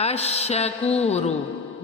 الشکور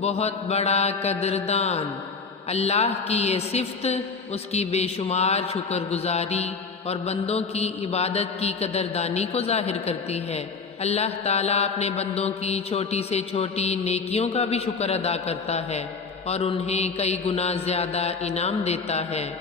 بہت بڑا قدردان۔ اللہ کی یہ صفت اس کی بے شمار شکر گزاری اور بندوں کی عبادت کی قدردانی کو ظاہر کرتی ہے۔ اللہ تعالیٰ اپنے بندوں کی چھوٹی سے چھوٹی نیکیوں کا بھی شکر ادا کرتا ہے اور انہیں کئی گنا زیادہ انعام دیتا ہے۔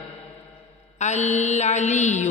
العلی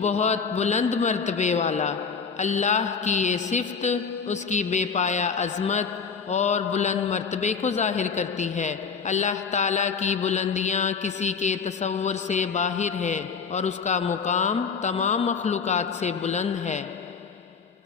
بہت بلند مرتبے والا۔ اللہ کی یہ صفت اس کی بے پایہ عظمت اور بلند مرتبے کو ظاہر کرتی ہے۔ اللہ تعالیٰ کی بلندیاں کسی کے تصور سے باہر ہیں اور اس کا مقام تمام مخلوقات سے بلند ہے۔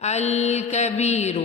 الکبیر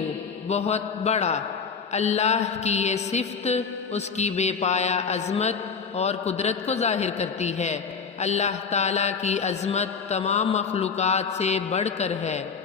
بہت بڑا۔ اللہ کی یہ صفت اس کی بے پایہ عظمت اور قدرت کو ظاہر کرتی ہے۔ اللہ تعالیٰ کی عظمت تمام مخلوقات سے بڑھ کر ہے۔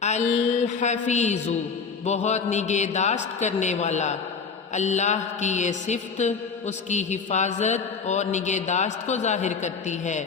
الحفیظ بہت نگہداشت کرنے والا۔ اللہ کی یہ صفت اس کی حفاظت اور نگہداشت کو ظاہر کرتی ہے۔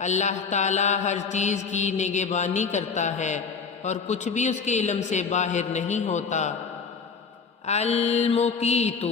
اللہ تعالیٰ ہر چیز کی نگہبانی کرتا ہے اور کچھ بھی اس کے علم سے باہر نہیں ہوتا۔ المقیت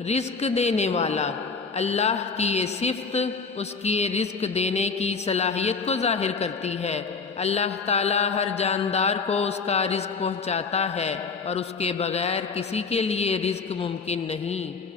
رزق دینے والا۔ اللہ کی یہ صفت اس کی رزق دینے کی صلاحیت کو ظاہر کرتی ہے۔ اللہ تعالیٰ ہر جاندار کو اس کا رزق پہنچاتا ہے اور اس کے بغیر کسی کے لیے رزق ممکن نہیں۔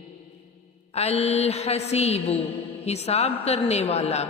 الحسیب حساب کرنے والا۔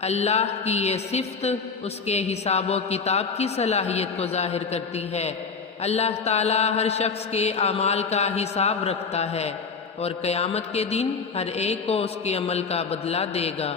اللہ کی یہ صفت اس کے حساب و کتاب کی صلاحیت کو ظاہر کرتی ہے۔ اللہ تعالیٰ ہر شخص کے اعمال کا حساب رکھتا ہے اور قیامت کے دن ہر ایک کو اس کے عمل کا بدلہ دے گا۔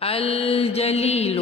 الجلیل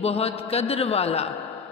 بہت قدر والا۔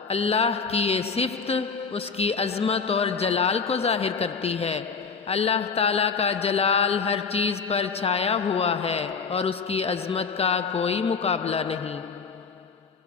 اللہ کی یہ صفت اس کی عظمت اور جلال کو ظاہر کرتی ہے۔ اللہ تعالیٰ کا جلال ہر چیز پر چھایا ہوا ہے اور اس کی عظمت کا کوئی مقابلہ نہیں۔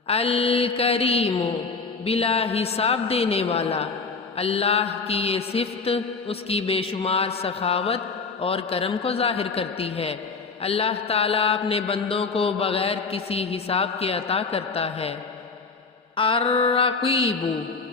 الکریم بلا حساب دینے والا۔ اللہ کی یہ صفت اس کی بے شمار سخاوت اور کرم کو ظاہر کرتی ہے۔ اللہ تعالیٰ اپنے بندوں کو بغیر کسی حساب کے عطا کرتا ہے۔ الرقیب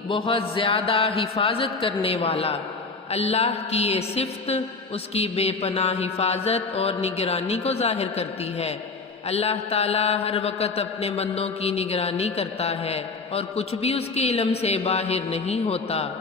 بہت زیادہ حفاظت کرنے والا۔ اللہ کی یہ صفت اس کی بے پناہ حفاظت اور نگرانی کو ظاہر کرتی ہے۔ اللہ تعالیٰ ہر وقت اپنے بندوں کی نگرانی کرتا ہے اور کچھ بھی اس کے علم سے باہر نہیں ہوتا۔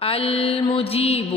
المجیب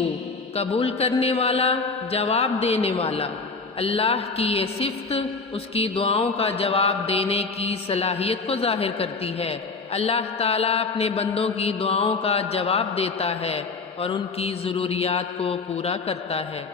قبول کرنے والا، جواب دینے والا۔ اللہ کی یہ صفت اس کی دعاؤں کا جواب دینے کی صلاحیت کو ظاہر کرتی ہے۔ اللہ تعالیٰ اپنے بندوں کی دعاؤں کا جواب دیتا ہے اور ان کی ضروریات کو پورا کرتا ہے۔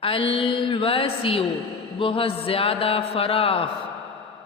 الواسع بہت زیادہ فراخ۔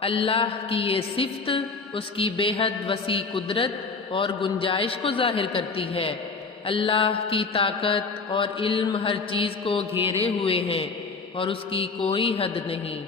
اللہ کی یہ صفت اس کی بے حد وسیع قدرت اور گنجائش کو ظاہر کرتی ہے۔ اللہ کی طاقت اور علم ہر چیز کو گھیرے ہوئے ہیں اور اس کی کوئی حد نہیں۔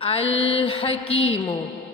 الحکیم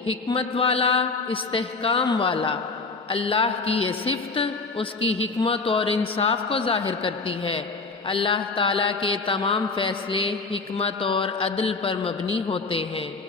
حکمت والا، استحکام والا۔ اللہ کی یہ صفت اس کی حکمت اور انصاف کو ظاہر کرتی ہے۔ اللہ تعالیٰ کے تمام فیصلے حکمت اور عدل پر مبنی ہوتے ہیں۔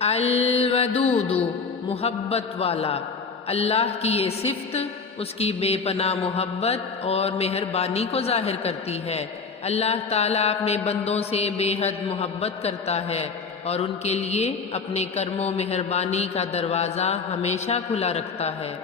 الودود محبت والا۔ اللہ کی یہ صفت اس کی بے پناہ محبت اور مہربانی کو ظاہر کرتی ہے۔ اللہ تعالیٰ اپنے بندوں سے بے حد محبت کرتا ہے اور ان کے لیے اپنے کرم و مہربانی کا دروازہ ہمیشہ کھلا رکھتا ہے۔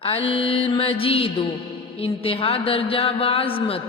المجید انتہا درجہ وعظمت۔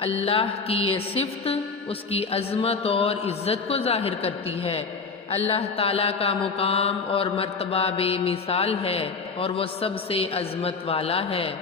اللہ کی یہ صفت اس کی عظمت اور عزت کو ظاہر کرتی ہے۔ اللہ تعالیٰ کا مقام اور مرتبہ بے مثال ہے اور وہ سب سے عظمت والا ہے۔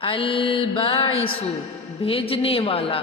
الباعث بھیجنے والا۔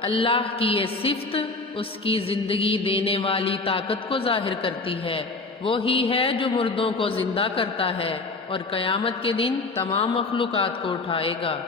اللہ کی یہ صفت اس کی زندگی دینے والی طاقت کو ظاہر کرتی ہے۔ وہی ہے جو مردوں کو زندہ کرتا ہے اور قیامت کے دن تمام مخلوقات کو اٹھائے گا۔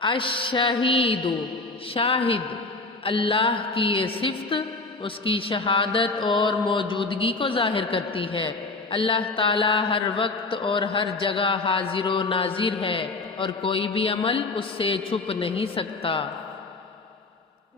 الشہید شاہد۔ اللہ کی یہ صفت اس کی شہادت اور موجودگی کو ظاہر کرتی ہے۔ اللہ تعالیٰ ہر وقت اور ہر جگہ حاضر و ناظر ہے اور کوئی بھی عمل اس سے چھپ نہیں سکتا۔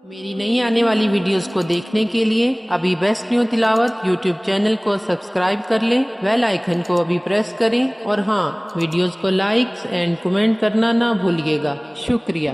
میری نئی آنے والی ویڈیوز کو دیکھنے کے لیے ابھی بیسٹ نیو تلاوت یوٹیوب چینل کو سبسکرائب کر لیں، بیل آئیکن کو ابھی پریس کریں، اور ہاں، ویڈیوز کو لائکس اینڈ کمنٹ کرنا نہ بھولیے گا۔ شکریہ۔